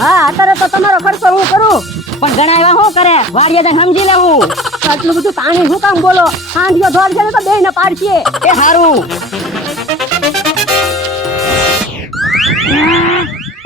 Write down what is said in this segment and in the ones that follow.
હા અત્યારે તો તમારો ખર્ચો હું કરું પણ ઘણા એવા શું કરે વાડીએ જઈને સમજી લેવું આટલું બધું પાણી શું કામ બોલો હાંડિયો ધોળ છે ને તો બે ને પાડશે એ હારું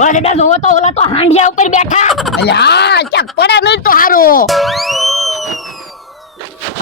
ઓલા દાદા જોવો તો ઓલા તો હાંડિયા ઉપર બેઠા અલ્યા ક્યાંક પડે નહીં તો હારું.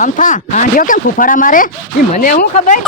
અમથા હાંડિયો કેમ ફૂફાડા મારે ઈ મને શું ખબર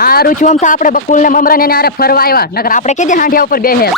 હારું છું અમથા આપણે બકુલ ને મમરા ને આરે ફરવા આવ્યા નકર આપણે કેદી હાંડિયા ઉપર બેહે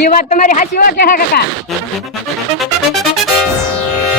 ઈ વાત તમારી સાચી વાત છે કાકા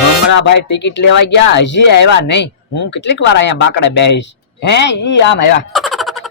મમરાભાઈ ટિકિટ લેવા ગયા હજી આવ્યા નહીં. હું કેટલીક વાર અહીંયા બાકડે બેહીશ. હે ઈ આમ આવ્યા.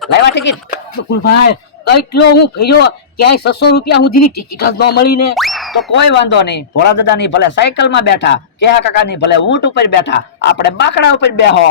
લાવ્યા ટિકિટ? બકુલભાઈ કેટલો હું ફર્યો ક્યાંય 600 રૂપિયા સુધીની ટિકિટ જ ન મળી ને તો કોઈ વાંધો નહીં. ભોળા દાદા ની ભલે સાયકલ માં બેઠા, કેહા કાકા ની ભલે ઊંટ ઉપર બેઠા, આપણે બાકડા ઉપર બેહો.